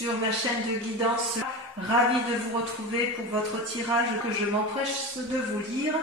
sur ma chaîne de guidance. Ravie de vous retrouver pour votre tirage que je m'empresse de vous lire.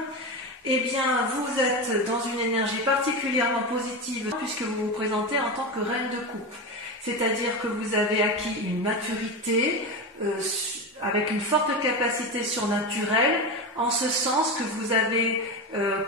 Eh bien, vous êtes dans une énergie particulièrement positive puisque vous vous présentez en tant que reine de coupe. C'est-à-dire que vous avez acquis une maturité avec une forte capacité surnaturelle, en ce sens que vous avez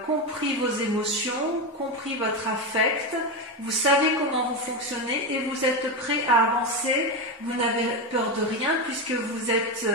compris vos émotions, compris votre affect, vous savez comment vous fonctionnez et vous êtes prêt à avancer, vous n'avez peur de rien puisque vous êtes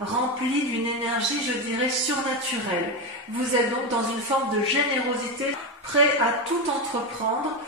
rempli d'une énergie, je dirais, surnaturelle. Vous êtes donc dans une forme de générosité, prêt à tout entreprendre,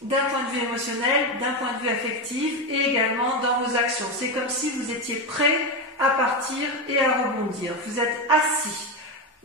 d'un point de vue émotionnel, d'un point de vue affectif et également dans vos actions. C'est comme si vous étiez prêt à partir et à rebondir. Vous êtes assis,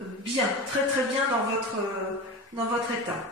bien, très très bien dans votre état.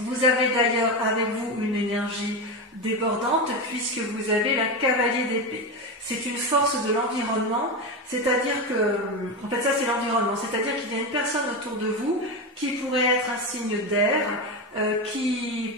Vous avez d'ailleurs avec vous une énergie débordante puisque vous avez la cavalier d'épée. C'est une force de l'environnement, c'est-à-dire que, en fait ça c'est l'environnement, c'est-à-dire qu'il y a une personne autour de vous qui pourrait être un signe d'air,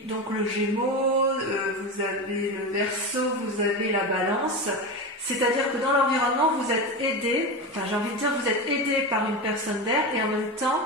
donc le Gémeaux, vous avez le Verseau, vous avez la Balance. C'est-à-dire que dans l'environnement, vous êtes aidé, enfin j'ai envie de dire, vous êtes aidé par une personne d'air et en même temps,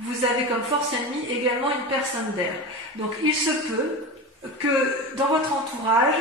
vous avez comme force ennemie également une personne d'air. Donc il se peut que dans votre entourage,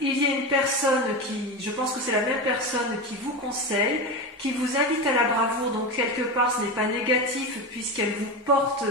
il y ait une personne qui, je pense que c'est la même personne qui vous conseille, qui vous invite à la bravoure, donc quelque part ce n'est pas négatif puisqu'elle vous porte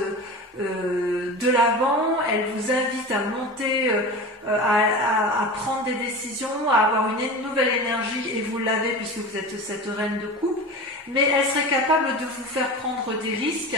de l'avant, elle vous invite à monter, à prendre des décisions, à avoir une nouvelle énergie, et vous l'avez puisque vous êtes cette reine de coupe, mais elle serait capable de vous faire prendre des risques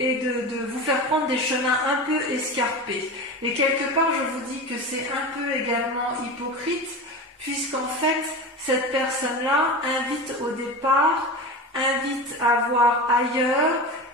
et de vous faire prendre des chemins un peu escarpés. Et quelque part, je vous dis que c'est un peu également hypocrite, puisqu'en fait, cette personne-là invite au départ, invite à voir ailleurs,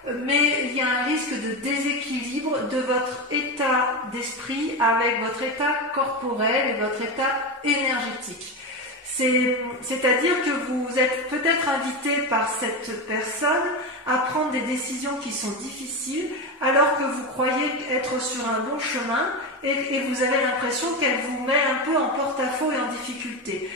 mais il y a un risque de déséquilibre de votre état d'esprit avec votre état corporel et votre état énergétique. C'est-à-dire que vous êtes peut-être invité par cette personne à prendre des décisions qui sont difficiles alors que vous croyez être sur un bon chemin et vous avez l'impression qu'elle vous met un peu en porte-à-faux et en difficulté.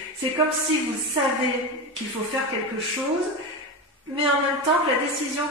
C'est comme si vous savez qu'il faut faire quelque chose, mais en même temps que la décision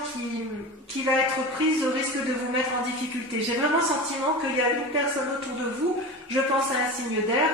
qui va être prise risque de vous mettre en difficulté. J'ai vraiment le sentiment qu'il y a une personne autour de vous, je pense à un signe d'air,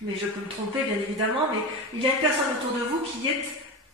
mais je peux me tromper bien évidemment, mais il y a une personne autour de vous qui est,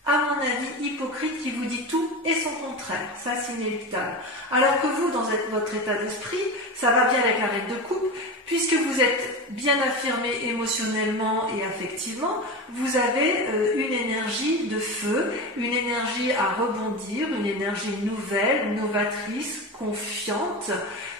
à mon avis, hypocrite, qui vous dit tout et son contraire. Ça, c'est inéluctable. Alors que vous, dans votre état d'esprit, ça va bien avec la reine de coupe, puisque vous êtes bien affirmé émotionnellement et affectivement, vous avez une énergie de feu, une énergie à rebondir, une énergie nouvelle, novatrice, confiante,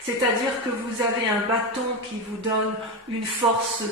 c'est-à-dire que vous avez un bâton qui vous donne une force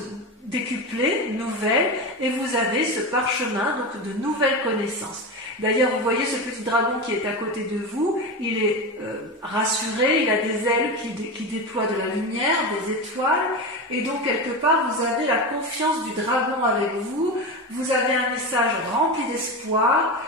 décuplée, nouvelle, et vous avez ce parchemin donc de nouvelles connaissances. D'ailleurs, vous voyez ce petit dragon qui est à côté de vous, il est rassuré, il a des ailes qui déploient de la lumière, des étoiles, et donc quelque part vous avez la confiance du dragon avec vous, vous avez un message rempli d'espoir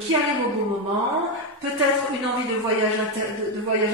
qui arrive au bon moment, peut-être une envie de voyage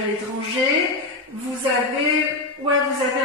à l'étranger, vous avez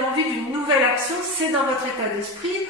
envie d'une nouvelle action, c'est dans votre état d'esprit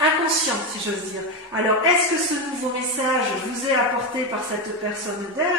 inconscient, si j'ose dire. Alors, est-ce que ce nouveau message vous est apporté par cette personne d'air?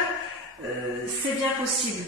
C'est bien possible.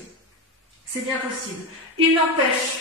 C'est bien possible. Il n'empêche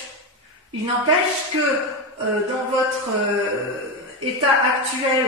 que dans votre état actuel,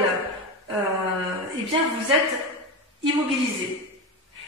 eh bien, vous êtes immobilisé.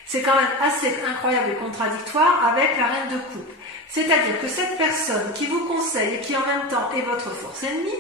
C'est quand même assez incroyable et contradictoire avec la reine de coupe. C'est-à-dire que cette personne qui vous conseille et qui en même temps est votre force ennemie,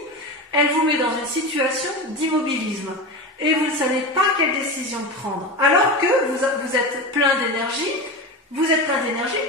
elle vous met dans une situation d'immobilisme et vous ne savez pas quelle décision prendre. Alors que vous êtes plein d'énergie,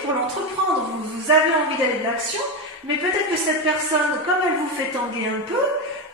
pour l'entreprendre. Vous avez envie d'aller de l'action, mais peut-être que cette personne, comme elle vous fait tanguer un peu,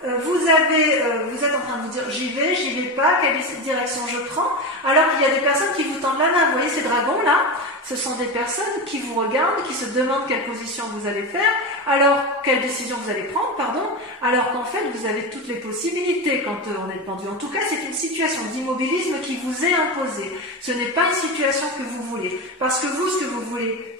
vous êtes en train de vous dire j'y vais pas, quelle direction je prends, alors qu'il y a des personnes qui vous tendent la main. Vous voyez ces dragons là, ce sont des personnes qui vous regardent, qui se demandent quelle position vous allez faire, alors quelle décision vous allez prendre, pardon, alors qu'en fait vous avez toutes les possibilités quand on est pendu. En tout cas, c'est une situation d'immobilisme qui vous est imposée. Ce n'est pas une situation que vous voulez. Parce que vous, ce que vous voulez,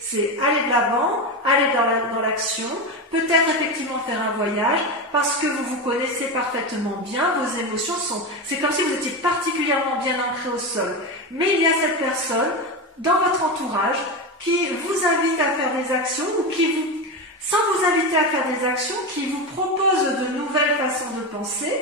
c'est aller de l'avant, aller dans l'action, peut-être effectivement faire un voyage, parce que vous vous connaissez parfaitement bien, vos émotions sont... C'est comme si vous étiez particulièrement bien ancré au sol. Mais il y a cette personne dans votre entourage qui vous invite à faire des actions ou qui vous, sans vous inviter à faire des actions, qui vous propose de nouvelles façons de penser,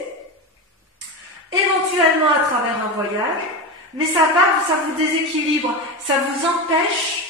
éventuellement à travers un voyage, mais ça vous déséquilibre, ça vous empêche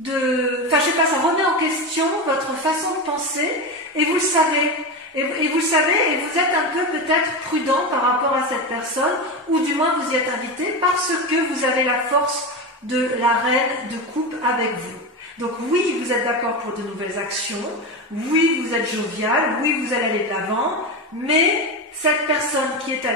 enfin je sais pas, ça remet en question votre façon de penser, et vous le savez. Et vous le savez, et vous êtes un peu peut-être prudent par rapport à cette personne, ou du moins vous y êtes invité parce que vous avez la force de la reine de coupe avec vous. Donc oui, vous êtes d'accord pour de nouvelles actions, oui, vous êtes jovial, oui, vous allez aller de l'avant, mais cette personne qui est à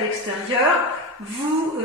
l'extérieur vous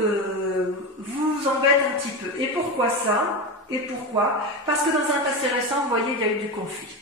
embête un petit peu. Et pourquoi ça? Et pourquoi? Parce que dans un passé récent, vous voyez, il y a eu du conflit.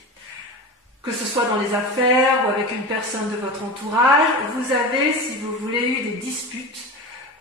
Que ce soit dans les affaires ou avec une personne de votre entourage, vous avez, si vous voulez, eu des disputes,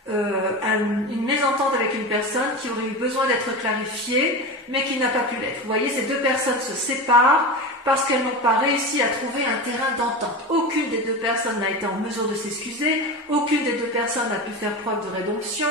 une mésentente avec une personne qui aurait eu besoin d'être clarifiée, mais qui n'a pas pu l'être. Vous voyez, ces deux personnes se séparent parce qu'elles n'ont pas réussi à trouver un terrain d'entente. Aucune des deux personnes n'a été en mesure de s'excuser, aucune des deux personnes n'a pu faire preuve de rédemption.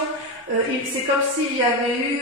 C'est comme s'il y avait eu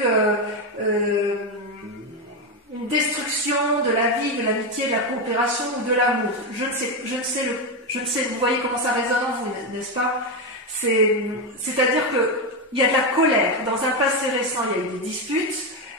une destruction de la vie, de l'amitié, de la coopération ou de l'amour. Je ne sais, vous voyez comment ça résonne en vous, n'est-ce pas? C'est-à-dire qu'il y a de la colère. Dans un passé récent, il y a eu des disputes,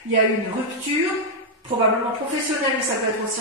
il y a eu une rupture, probablement professionnelle, mais ça peut être aussi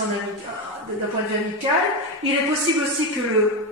d'un point de vue amical. Il est possible aussi que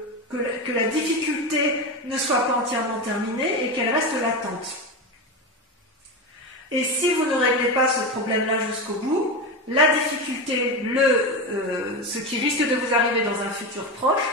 la difficulté ne soit pas entièrement terminée et qu'elle reste latente. Et si vous ne réglez pas ce problème-là jusqu'au bout, la difficulté, ce qui risque de vous arriver dans un futur proche,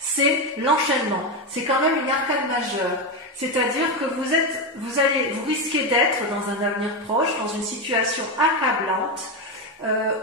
c'est l'enchaînement. C'est quand même une arcade majeure. C'est-à-dire que vous risquez d'être dans un avenir proche, dans une situation accablante,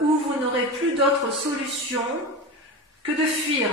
où vous n'aurez plus d'autre solution que de fuir.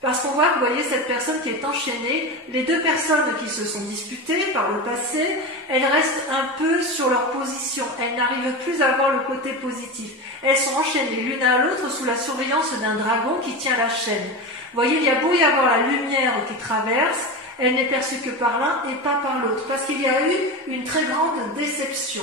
Parce qu'on voit, vous voyez, cette personne qui est enchaînée, les deux personnes qui se sont disputées par le passé, elles restent un peu sur leur position. Elles n'arrivent plus à voir le côté positif. Elles sont enchaînées l'une à l'autre sous la surveillance d'un dragon qui tient la chaîne. Vous voyez, il y a beau y avoir la lumière qui traverse, elle n'est perçue que par l'un et pas par l'autre. Parce qu'il y a eu une très grande déception.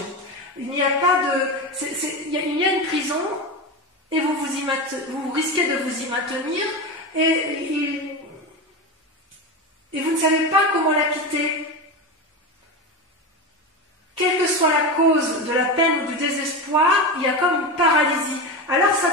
Il n'y a pas de... il y a une prison et vous risquez de vous y maintenir et vous ne savez pas comment la quitter. Quelle que soit la cause de la peine ou du désespoir, il y a comme une paralysie. Alors ça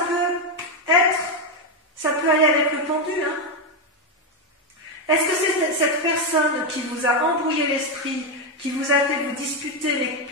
peut aller avec le pendu, hein. Est-ce que c'est cette personne qui vous a embrouillé l'esprit, qui vous a fait vous disputer,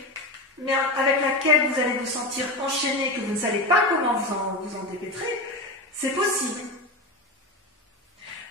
mais avec laquelle vous allez vous sentir enchaîné, que vous ne savez pas comment vous en dépêtrer? C'est possible.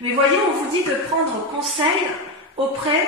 Mais voyez, on vous dit de prendre conseil auprès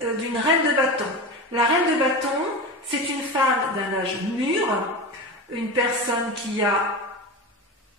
d'une reine de bâton. La reine de bâton, c'est une femme d'un âge mûr, une personne qui a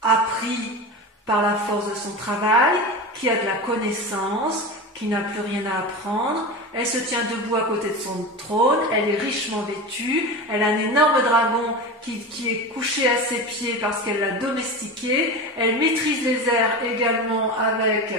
appris par la force de son travail, qui a de la connaissance, qui n'a plus rien à apprendre. Elle se tient debout à côté de son trône, elle est richement vêtue, elle a un énorme dragon qui est couché à ses pieds parce qu'elle l'a domestiqué, elle maîtrise les airs également avec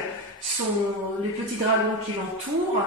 les petits dragons qui l'entourent.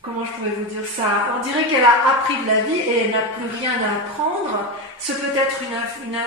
Comment je pourrais vous dire ça? On dirait qu'elle a appris de la vie et elle n'a plus rien à apprendre. Ce peut être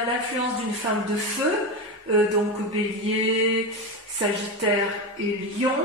l'influence d'une femme de feu, donc Bélier, Sagittaire et Lion.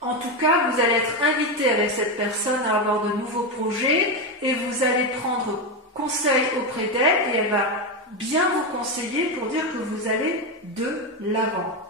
En tout cas, vous allez être invité avec cette personne à avoir de nouveaux projets et vous allez prendre conseil auprès d'elle et elle va bien vous conseiller pour dire que vous allez de l'avant.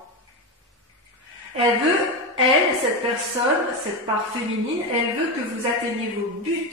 Cette personne, cette part féminine, elle veut que vous atteigniez vos buts,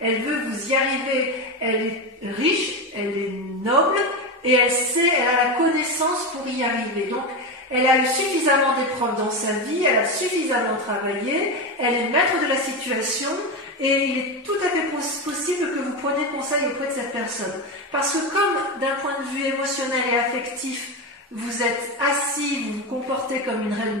elle veut vous y arriver, elle est riche, elle est noble et elle a la connaissance pour y arriver. Donc, elle a eu suffisamment d'épreuves dans sa vie, elle a suffisamment travaillé, elle est maître de la situation et il est tout à fait possible que vous preniez conseil auprès de cette personne. Parce que comme d'un point de vue émotionnel et affectif, vous êtes assis, vous vous comportez comme une reine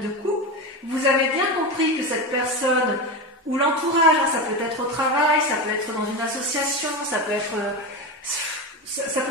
de coupe, vous avez bien compris que cette personne ou l'entourage, ça peut être au travail, ça peut être dans une association, ça peut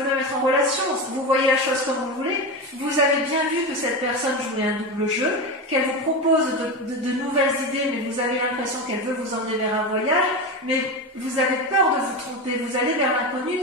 même être en relation, vous voyez la chose comme vous voulez, vous avez bien vu que cette personne jouait un double jeu, qu'elle vous propose de nouvelles idées, mais vous avez l'impression qu'elle veut vous emmener vers un voyage, mais vous avez peur de vous tromper, vous allez vers l'inconnu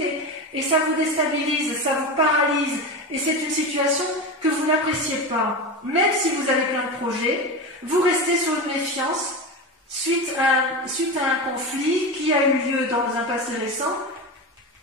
et ça vous déstabilise, ça vous paralyse, et c'est une situation que vous n'appréciez pas. Même si vous avez plein de projets, vous restez sur une méfiance suite à un conflit qui a eu lieu dans un passé récent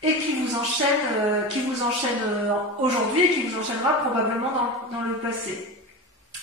et qui vous enchaîne aujourd'hui et qui vous enchaînera probablement dans le passé.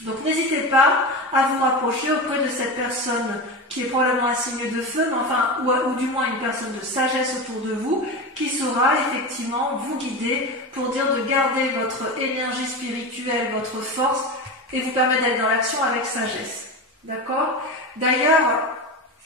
Donc n'hésitez pas à vous rapprocher auprès de cette personne qui est probablement un signe de feu, mais enfin, ou du moins une personne de sagesse autour de vous, qui saura effectivement vous guider pour dire de garder votre énergie spirituelle, votre force, et vous permettre d'aller dans l'action avec sagesse. D'accord ? D'ailleurs,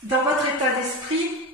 dans votre état d'esprit,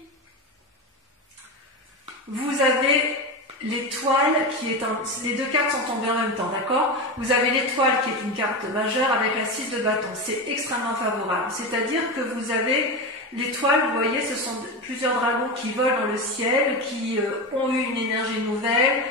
vous avez l'étoile qui est les deux cartes sont tombées en même temps, d'accord? Vous avez l'étoile qui est une carte majeure avec la 6 de bâton. C'est extrêmement favorable. C'est-à-dire que vous avez l'étoile, vous voyez, ce sont plusieurs dragons qui volent dans le ciel, qui ont eu une énergie nouvelle,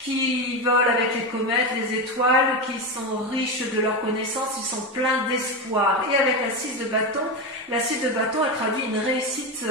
qui volent avec les comètes, les étoiles, qui sont riches de leurs connaissances, ils sont pleins d'espoir. Et avec la 6 de bâton, la 6 de bâton, elle traduit une réussite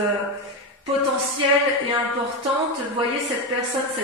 potentielle et importante. Vous voyez cette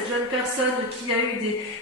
jeune personne qui a eu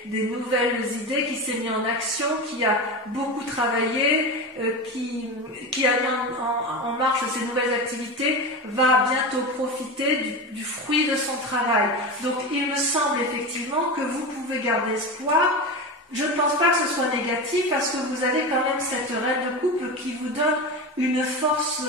des nouvelles idées, qui s'est mis en action, qui a beaucoup travaillé, qui a mis en marche ses nouvelles activités, va bientôt profiter du fruit de son travail. Donc il me semble effectivement que vous pouvez garder espoir. Je ne pense pas que ce soit négatif parce que vous avez quand même cette reine de coupe qui vous donne une force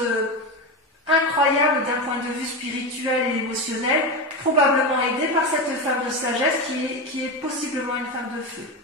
incroyable d'un point de vue spirituel et émotionnel, probablement aidée par cette femme de sagesse qui est possiblement une femme de feu.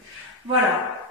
Voilà.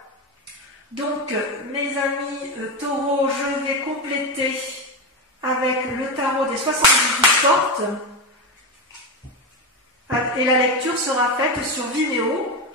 Donc, mes amis taureaux, je vais compléter avec le tarot des 78 portes. Et la lecture sera faite sur Vimeo.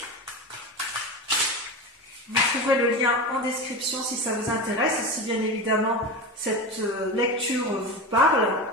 Vous trouverez le lien en description si ça vous intéresse, si bien évidemment cette lecture vous parle.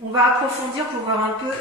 On va approfondir pour voir un peu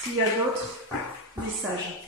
s'il y a d'autres messages.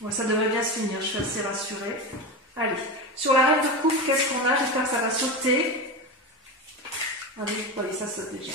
Bon, ça devrait bien se finir, je suis assez rassurée. Allez, sur la reine de coupe, qu'est-ce qu'on a? J'espère que ça va sauter. Allez, ça saute déjà.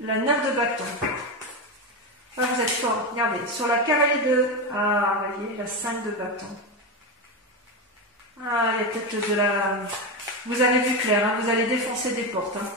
La 9 de bâton. Ah, vous êtes fort. Regardez, sur la cavalier de... Ah, vous voyez, la 5 de bâton. Ah, il y a peut-être de la... Vous avez vu clair, hein, vous allez défoncer des portes. Hein.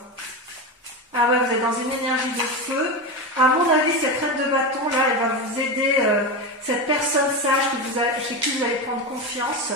Ah ouais, vous êtes dans une énergie de feu. À mon avis, cette reine de bâton, là, elle va vous aider. Cette personne sage chez qui vous allez prendre confiance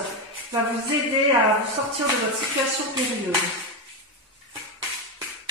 va vous aider à vous sortir de votre situation périlleuse.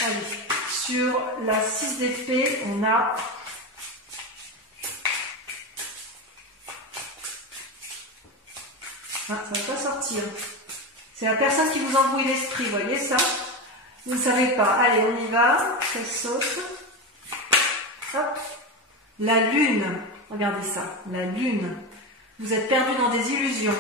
Allez, sur la 6 d'épée, on a ça ne va pas sortir. C'est la personne qui vous embrouille l'esprit, vous voyez ça? Vous ne savez pas. Allez, on y va. Ça saute. Hop. La lune. Regardez ça. La lune. Vous êtes perdu dans des illusions.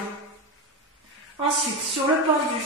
Ensuite, sur le pendu.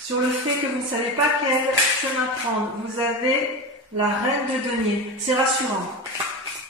Sur le fait que vous ne savez pas quel chemin prendre, vous avez la reine de denier. C'est rassurant.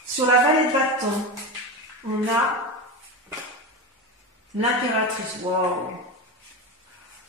Sur la vallée de bâton, on a l'impératrice. Wow.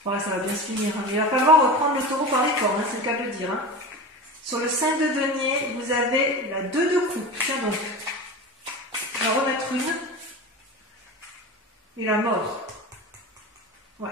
Ouais, ça va bien se finir. Hein. Il va falloir reprendre le taureau par les cornes, hein, c'est le cas de le dire. Hein. Sur le 5 de denier, vous avez la 2 de coupe. Tiens donc. On va remettre une. Et la mort. Ouais.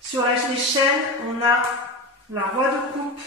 Sur les chaînes, on a la roi de coupe.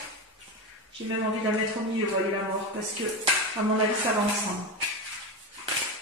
J'ai même envie de la mettre au milieu, vous voyez, la mort, parce que, à mon avis, ça va ensemble.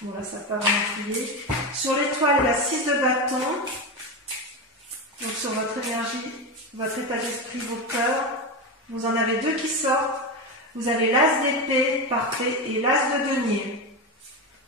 Bon, là, ça n'a pas vraiment plié. Sur l'étoile, la 6 de bâton. Donc, sur votre énergie, votre état d'esprit, vos peurs. Vous en avez deux qui sortent. Vous avez l'as d'épée, parfait, et l'as de denier.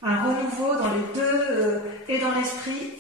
Un renouveau dans les deux, et dans l'esprit,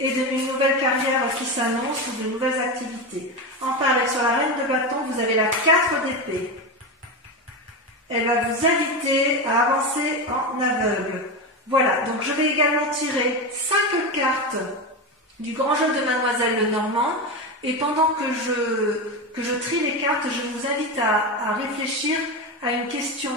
et une nouvelle carrière qui s'annonce ou de nouvelles activités. Enfin, avec sur la reine de bâton, vous avez la 4 d'épée. Elle va vous inviter à avancer en aveugle. Voilà, donc je vais également tirer 5 cartes du grand jeu de Mademoiselle Lenormand. Et pendant que je trie les cartes, je vous invite à réfléchir à une question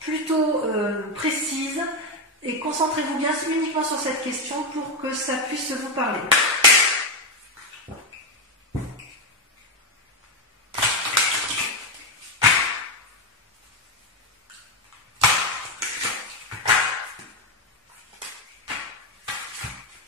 plutôt précise et concentrez-vous bien uniquement sur cette question pour que ça puisse vous parler.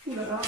Ouh là là.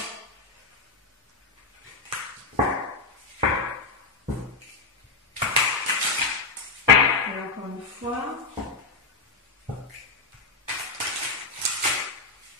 Et encore une fois.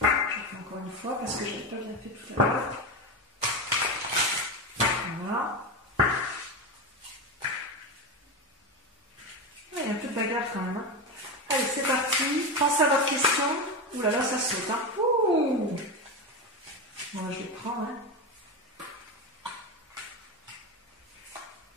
Je fais encore une fois parce que je n'ai pas bien fait tout à l'heure. Voilà. Il y a un peu de bagarre quand même. Hein. Allez, c'est parti. Pensez à votre question. Ouh là là, ça saute. Hein. Ouh. Bon, je les prends. Hein.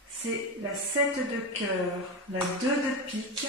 C'est la 7 de cœur, la 2 de pique,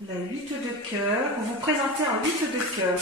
la 8 de cœur. Vous vous présentez en 8 de cœur.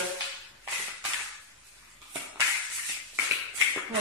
Ouais.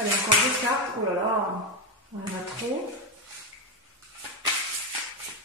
Allez, encore 2 cartes. Oh là là, on en a trop.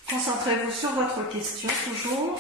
Concentrez-vous sur votre question, toujours.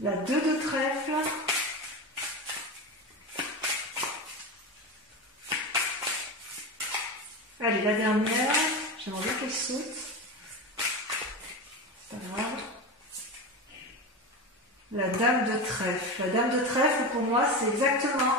La 2 de trèfle, allez, la dernière, j'aimerais bien qu'elle saute, c'est pas grave. La dame de trèfle. La dame de trèfle, pour moi, c'est exactement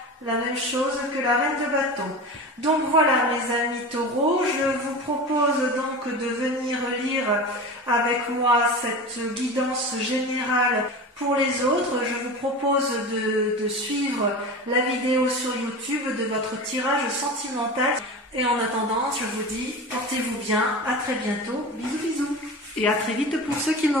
la même chose que la reine de bâton. Donc voilà, mes amis taureaux, je vous propose donc de venir lire avec moi cette guidance générale pour les autres. Je vous propose de suivre la vidéo sur YouTube de votre tirage sentimental. Et en attendant, je vous dis, portez-vous bien, à très bientôt, bisous bisous. Et à très vite pour ceux qui me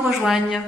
rejoignent.